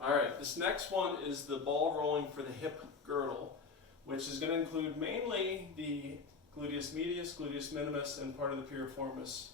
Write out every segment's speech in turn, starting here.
All right, this next one is the ball rolling for the hip girdle, which is going to include mainly the gluteus medius, gluteus minimus, and part of the piriformis.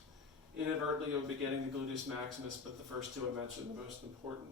Inadvertently, you'll be getting the gluteus maximus, but the first two I mentioned are the most important.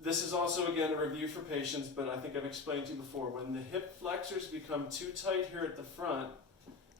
This is also, again, a review for patients, but I think I've explained to you before. When the hip flexors become too tight here at the front,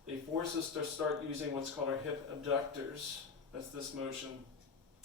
they force us to start using what's called our hip abductors. That's this motion.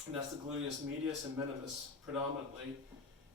And that's the gluteus medius and minimus predominantly.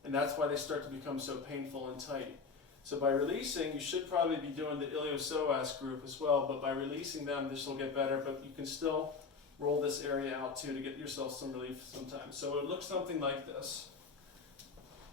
And that's why they start to become so painful and tight. So by releasing, you should probably be doing the iliopsoas group as well, but by releasing them, this will get better, but you can still roll this area out too to get yourself some relief sometimes. So it looks something like this.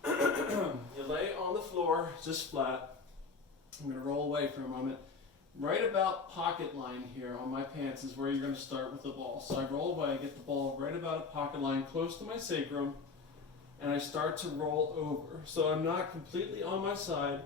You lay on the floor, just flat. I'm going to roll away for a moment. Right about pocket line here on my pants is where you're going to start with the ball. So I roll away, I get the ball right about a pocket line close to my sacrum, and I start to roll over. So I'm not completely on my side,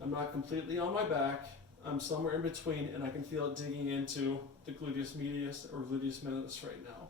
I'm not completely on my back, I'm somewhere in between, and I can feel it digging into the gluteus medius or gluteus minimus right now.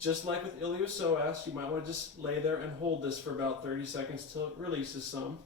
Just like with iliopsoas, you might want to just lay there and hold this for about 30 seconds till it releases some.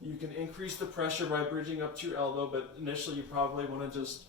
You can increase the pressure by bridging up to your elbow, but initially you probably want to just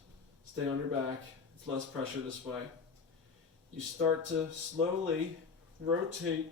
stay on your back. It's less pressure this way. You start to slowly rotate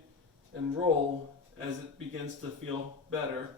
and roll as it begins to feel better.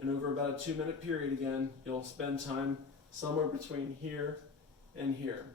And over about a 2-minute period again, you'll spend time somewhere between here and here.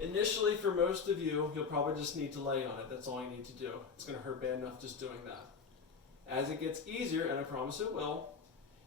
Initially, for most of you, you'll probably just need to lay on it. That's all you need to do. It's going to hurt bad enough just doing that. As it gets easier, and I promise it will,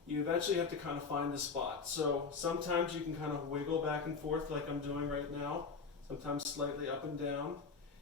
you eventually have to kind of find the spot. So sometimes you can kind of wiggle back and forth like I'm doing right now, sometimes slightly up and down.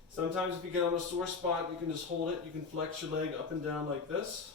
Sometimes if you get on a sore spot, you can just hold it. You can flex your leg up and down like this.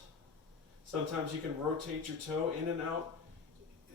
Sometimes you can rotate your toe in and out.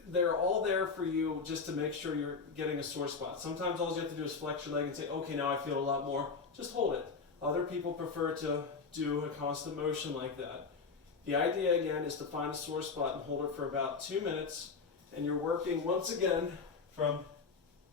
They're all there for you just to make sure you're getting a sore spot. Sometimes all you have to do is flex your leg and say, okay, now I feel a lot more. Just hold it. Other people prefer to do a constant motion like that. The idea, again, is to find a sore spot and hold it for about 2 minutes, and you're working, once again, from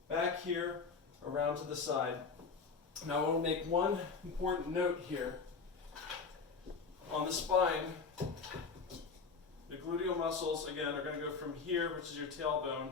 back here around to the side. Now I want to make one important note here. On the spine, the gluteal muscles, again, are going to go from here, which is your tailbone,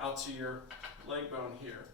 out to your leg bone here.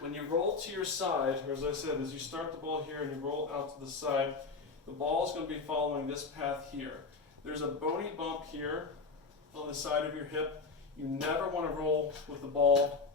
When you roll to your side, or as I said, as you start the ball here and you roll out to the side, the ball is going to be following this path here. There's a bony bump here on the side of your hip. You never want to roll with the ball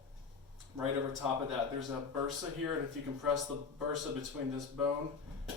right over top of that. There's a bursa here, and if you compress the bursa between this bone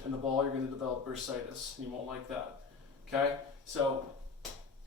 and the ball, you're going to develop bursitis. You won't like that. Okay? So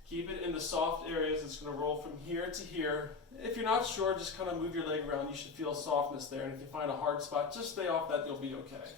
keep it in the soft areas. It's going to roll from here to here. If you're not sure, just kind of move your leg around. You should feel softness there. And if you find a hard spot, just stay off that. You'll be okay.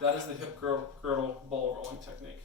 That is the hip girdle ball rolling technique.